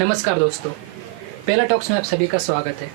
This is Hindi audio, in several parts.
नमस्कार दोस्तों, पहला टॉक्स में आप सभी का स्वागत है।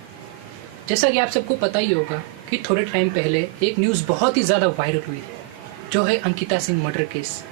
जैसा कि आप सबको पता ही होगा कि थोड़े टाइम पहले एक न्यूज़ बहुत ही ज़्यादा वायरल हुई है, जो है अंकिता सिंह मर्डर केस।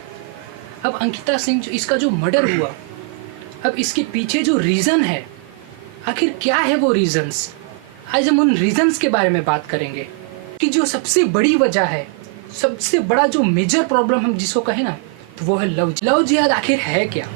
अब अंकिता सिंह इसका जो मर्डर हुआ, अब इसके पीछे जो रीज़न है, आखिर क्या है वो रीज़न्स। आज हम उन रीज़न्स के बारे में बात करेंगे कि जो सबसे बड़ी वजह है, सबसे बड़ा जो मेजर प्रॉब्लम हम जिसको कहें ना, तो वो है लव जिहाद। आखिर है क्या,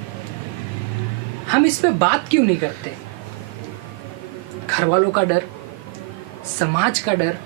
हम इस पे बात क्यों नहीं करते? घर वालों का डर, समाज का डर।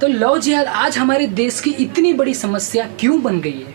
तो लव जिहाद आज हमारे देश की इतनी बड़ी समस्या क्यों बन गई है?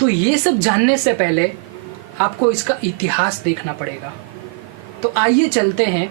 तो ये सब जानने से पहले आपको इसका इतिहास देखना पड़ेगा। तो आइए चलते हैं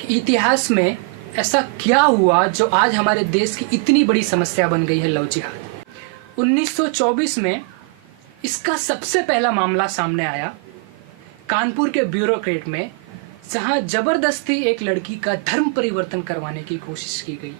कि इतिहास में ऐसा क्या हुआ जो आज हमारे देश की इतनी बड़ी समस्या बन गई है, लव जिहाद। 1924 में इसका सबसे पहला मामला सामने आया कानपुर के ब्यूरोक्रेट में, जहां जबरदस्ती एक लड़की का धर्म परिवर्तन करवाने की कोशिश की गई।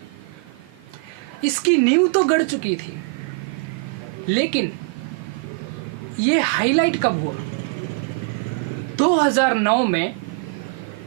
इसकी नींव तो गड़ चुकी थी, लेकिन ये हाईलाइट कब हुआ? 2009 में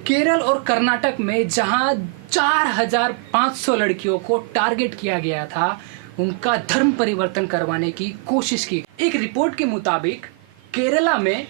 केरल और कर्नाटक में जहां 4500 लड़कियों को टारगेट किया गया था, उनका धर्म परिवर्तन करवाने की कोशिश की। एक रिपोर्ट के मुताबिक केरला में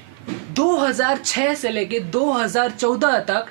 2006 से लेकर 2014 तक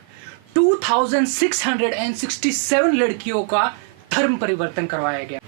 2667 लड़कियों का धर्म परिवर्तन करवाया गया।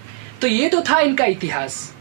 तो ये तो था इनका इतिहास।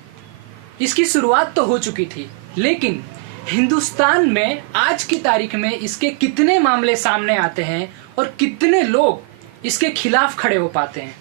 इसकी शुरुआत तो हो चुकी थी, लेकिन हिंदुस्तान में आज की तारीख में इसके कितने मामले सामने आते हैं और कितने लोग इसके खिलाफ खड़े हो पाते हैं?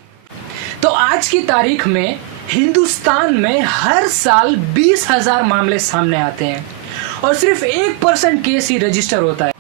तो आज की तारीख में हिंदुस्तान में हर साल 20,000 मामले सामने आते हैं और सिर्फ 1% केस ही रजिस्टर होता है।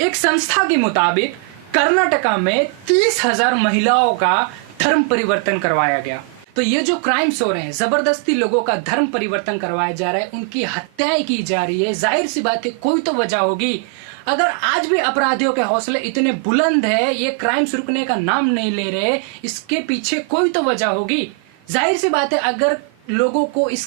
एक संस्था के मुताबिक कर्नाटका में 30,000 महिलाओं का धर्म परिवर्तन करवाया गया। तो ये जो क्राइम्स हो रहे हैं, जबरदस्ती लोगों का धर्म परिवर्तन करवाया जा रहा है, उनकी हत्याएं की जा रही है, जाहिर सी बात है कोई तो वजह होगी। अगर आज भी अपराधियों के हौसले इतने बुलंद है, ये क्राइम्स रुकने का नाम नहीं ले रहे, इसके पीछे कोई तो वजह होगी। जाहिर सी बात है अगर लोगों को इस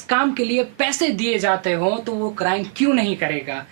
काम के लिए पैसे दिए जाते हो तो वो क्राइम क्यों नहीं करेगा।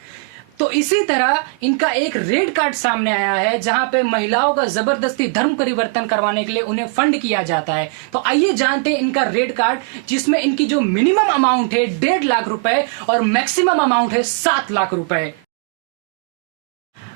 तो इसी तरह इनका एक रेड कार्ड सामने आया है, जहां पे महिलाओं का जबरदस्ती धर्म परिवर्तन करवाने के लिए उन्हें फंड किया जाता है। तो आइए जानते हैं इनका रेड कार्ड, जिसमें इनकी जो मिनिमम अमाउंट है 1.5 लाख रुपए और मैक्सिमम अमाउंट है 7 लाख रुपए।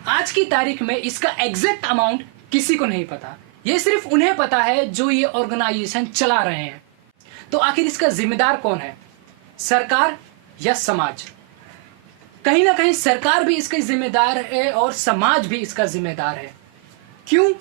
आज की तारीख में इसका एग्जैक्ट अमाउंट किसी को नहीं पता, ये सिर्फ उन्हें पता है जो ये ऑर्गेनाइजेशन चला रहे हैं। तो आखिर इसका जिम्मेदार कौन है, सरकार या समाज? कहीं ना कहीं सरकार भी इसका जिम्मेदार है और समाज भी इसका जिम्मेदार है। क्यों?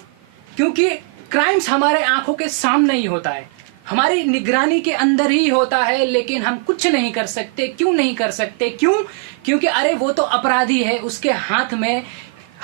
क्योंकि क्राइम्स हमारे आंखों के सामने ही होता है, हमारी निगरानी के अंदर ही होता है, लेकिन हम कुछ नहीं कर सकते। क्यों नहीं कर सकते? क्योंकि अरे वो तो अपराधी है, उसके हाथ में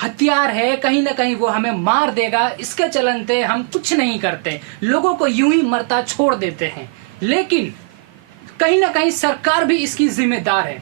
हथियार है, कहीं ना कहीं वो हमें मार देगा, इसके चलते हम कुछ नहीं करते, लोगों को यूं ही मरता छोड़ देते हैं। लेकिन कहीं ना कहीं सरकार भी इसकी जिम्मेदार है।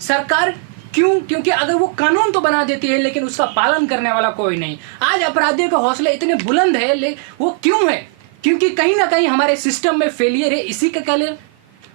सरकार क्यों? क्योंकि अगर वो कानून तो बना देती है, लेकिन उसका पालन करने वाला कोई नहीं। आज अपराधियों के हौसले इतने बुलंद है, वो क्यों है? क्योंकि कहीं ना कहीं हमारे सिस्टम में फेलियर है, इसी के कलर।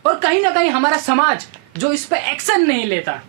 और कहीं ना कहीं हमारा समाज जो इस पे एक्शन नहीं लेता।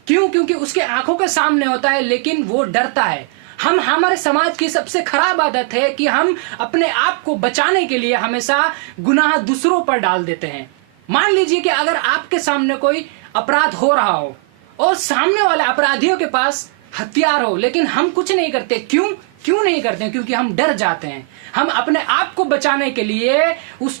क्यों? क्योंकि उसके आंखों के सामने होता है, लेकिन वो डरता है। हमारे समाज की सबसे खराब आदत है कि हम अपने आप को बचाने के लिए हमेशा गुनाह दूसरों पर डाल देते हैं। मान लीजिए कि अगर आपके सामने कोई अपराध हो रहा हो और सामने वाले अपराधियों के पास हथियार हो, लेकिन हम कुछ नहीं करते। क्यों नहीं करते? क्योंकि हम डर जाते हैं। हम अपने आप को बचाने के लिए उस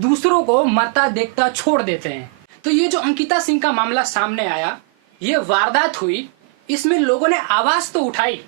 दूसरों को मरता देखता छोड़ देते हैं। तो ये जो अंकिता सिंह का मामला सामने आया, ये वारदात हुई, इसमें लोगों ने आवाज तो उठाई,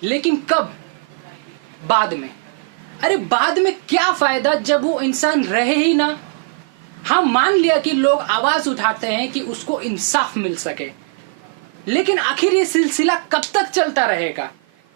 लेकिन कब? बाद में। अरे बाद में क्या फायदा जब वो इंसान रहे ही ना। हम मान लिया कि लोग आवाज उठाते हैं कि उसको इंसाफ मिल सके, लेकिन आखिर ये सिलसिला कब तक चलता रहेगा?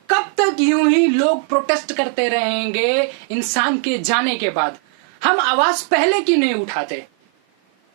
कब तक यूं ही लोग प्रोटेस्ट करते रहेंगे इंसान के जाने के बाद? हम आवाज पहले क्यों नहीं उठाते?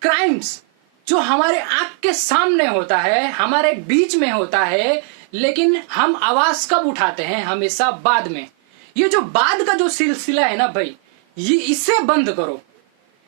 क्राइम्स जो हमारे आंख के सामने होता है, हमारे बीच में होता है, लेकिन हम आवाज कब उठाते हैं? हमेशा बाद में। ये जो बाद का जो सिलसिला है ना भाई, ये इसे बंद करो,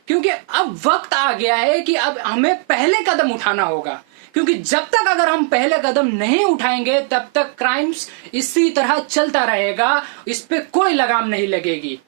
क्योंकि अब वक्त आ गया है कि अब हमें पहले कदम उठाना होगा। क्योंकि जब तक अगर हम पहले कदम नहीं उठाएंगे तब तक क्राइम्स इसी तरह चलता रहेगा, इस पे कोई लगाम नहीं लगेगी।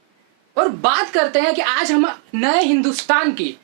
और बात करते हैं कि आज हम नए हिंदुस्तान की,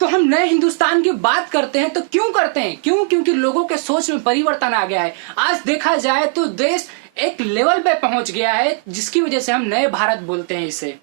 तो हम नए हिंदुस्तान की बात करते हैं तो क्यों करते हैं? क्योंकि लोगों के सोच में परिवर्तन आ गया है। आज देखा जाए तो देश एक लेवल पे पहुंच गया है जिसकी वजह से हम नए भारत बोलते हैं इसे।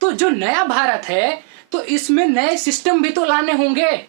तो जो नया भारत है तो इसमें नए सिस्टम भी तो लाने होंगे।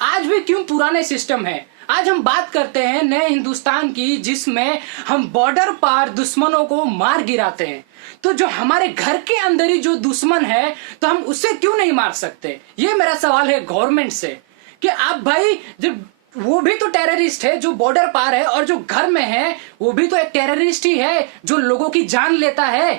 आज भी क्यों पुराने सिस्टम है? आज हम बात करते हैं नए हिंदुस्तान की जिसमें हम बॉर्डर पार दुश्मनों को मार गिराते हैं। तो जो हमारे घर के अंदर ही जो दुश्मन है तो हम उससे क्यों नहीं मार सकते? ये मेरा सवाल है गवर्नमेंट से कि आप भाई, जब वो भी तो टेररिस्ट है जो बॉर्डर पार है, और जो घर में है वो भी तो एक टेररिस्ट ही है जो लोगों की जान लेता है।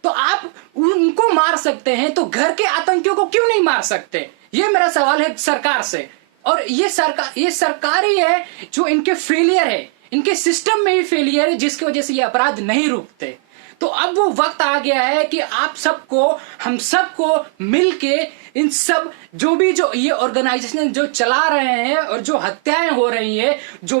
तो आप उनको मार सकते हैं तो घर के आतंकियों को क्यों नहीं मार सकते? ये मेरा सवाल है सरकार से। और ये सरकार ही है जो इनके फेलियर है, इनके सिस्टम में ही फेलियर है जिसकी वजह से ये अपराध नहीं रुकते। तो अब वो वक्त आ गया है कि आप सबको, हम सबको मिलके इन सब जो ये ऑर्गेनाइजेशन जो चला रहे हैं और जो हत्याएं हो रही है, जो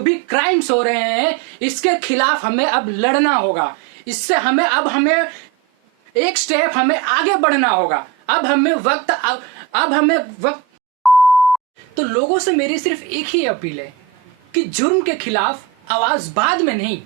भी क्राइम्स हो रहे हैं, इसके खिलाफ हमें अब लड़ना होगा। इससे हमें एक स्टेप हमें आगे बढ़ना होगा। अब हमें वक्त तो लोगों से मेरी सिर्फ एक ही अपील है कि जुर्म के खिलाफ आवाज बाद में नहीं,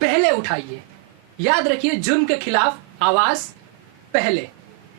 पहले उठाइए। याद रखिए, जुर्म के खिलाफ आवाज पहले।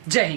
जय हिंद।